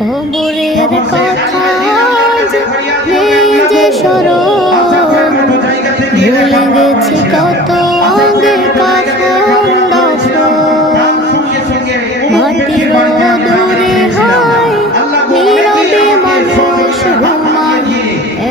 খবরের কথা নেই যে স্মরণ, ভুলে গেছি কত আগে কাফন দাফন। মাটির দূরে হয় নীরবে মানুষ ঘুমায়,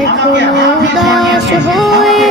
এখনো উদাস হয়ে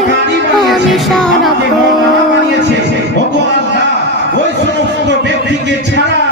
আমি সারাক্ষণ। ওই সমস্ত ব্যক্তিকে ছাড়া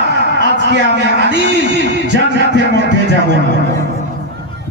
আজকে আমি আলিম জান্নাতের মধ্যে যাব না।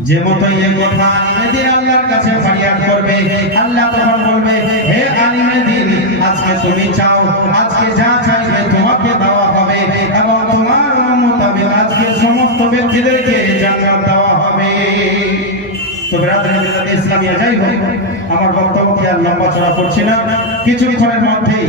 যে মতই এই কথা আলিমের আল্লাহর কাছে ফরিয়াদ করবে, আল্লাহ তখন বলবে, হে আলিমের দিন, আজকে তুমি চাও, আজকে যা চাইবে তোমাকে দেওয়া হবে, এবং তোমার মোতাবেক আজকে সমস্ত ব্যক্তিদেরকে জান্নাত দেওয়া হবে। তো ব্রাদার মিল্লাত ইসলামিয়া, যাই হোক, আমার বক্তব্যকে আর লম্বা চড়া করছি না। কিছুক্ষণের মধ্যেই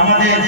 আমাদের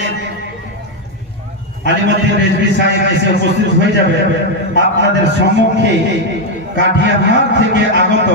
আলিমুদ্দিন রেজভী সাহেব এসে উপস্থিত হয়ে যাবে। আপনাদের সম্মুখে কাঠিয়াহাট থেকে আগত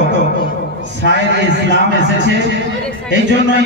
শায়েরে ইসলাম এসেছে। এই জন্যই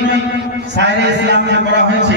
শায়েরে ইসলাম করা হয়েছে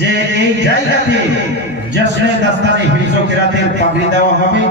যে এই জায়গাতে জশ্নে দাস্তানে হিফজ ও কিরাতের পাগড়ি দেওয়া হবে,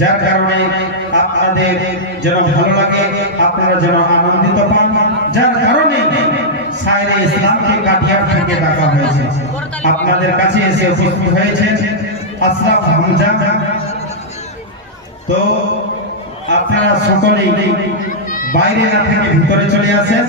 যার কারণে আপনাদের যেন ভালো লাগে, আপনারা যেন আনন্দিত পান, যার কারণে শায়েরে ইসলামকে কাঠিয়াহাট থেকে ডাকা হয়েছে। আপনাদের কাছে এসে উপস্থিত হয়েছে আশরাফ হামজা। তো আপনারা সকলেই বাইরে না থেকে ভিতরে চলে আসেন।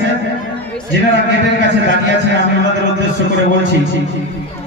যারা গেটের কাছে দাঁড়িয়ে আছেন, আমি ওনাদের উদ্দেশ্য করে বলছি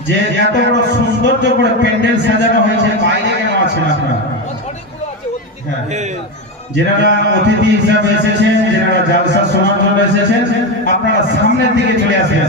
যে এত বড় সৌন্দর্য করে প্যান্ডেল সাজানো হয়েছে, বাইরে কেন আছেন আপনারা? যারা অতিথি হিসাবে এসেছেন, যারা জালসা শোনার জন্য এসেছেন, আপনারা সামনের দিকে চলে আসেন।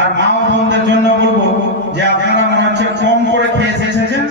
আর মা ও বোনদের জন্য বলবো যে আপনারা মনে হচ্ছে কম করে খেয়ে এসেছেন,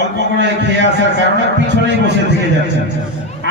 অল্প করে খেয়ে আসার কারণে পিছনেই বসে থেকে যাচ্ছেন।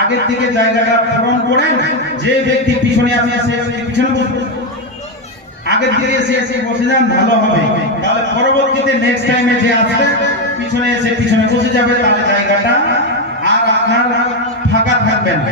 আগের দিকে জায়গাটা পূরণ করেন, যে ব্যক্তি পিছনে আছে সে পিছনে বসবে, আগের দিকে এসে বসে যান, ভালো হবে। তাহলে পরবর্তীতে নেক্সট টাইমে যে আসবে পিছনে এসে পিছনে বসে যাবে, তাহলে জায়গাটা আর আপনার ফাঁকা থাকবে না।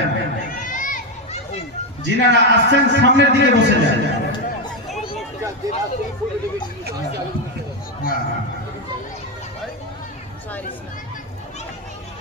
যিনারা আসছেন সামনের দিকে বসে যান।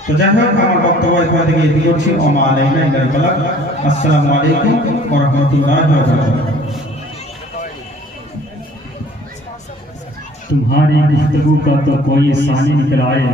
তো যাই হোক, আমার বক্তব্য এখান থেকে এগিয়ে করছি। ওমা আলাইনা ইল্লাল বালাগ। আসসালামু আলাইকুম ওয়া রাহমাতুল্লাহি ওয়া বারাকাতুহু। तुम्हारी गुफ्तगू का तो कोई सानी निकल आए,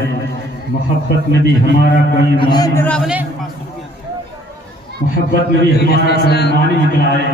मोहब्बत में भी हमारा कोई मानी निकल आए।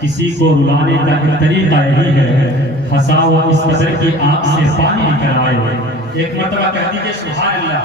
किसी को रुलाने का तरीका यही है, हंसाओ इस कदर की आंख से पानी निकल आए। एक मरतबा कह दीजिए सुभान अल्लाह।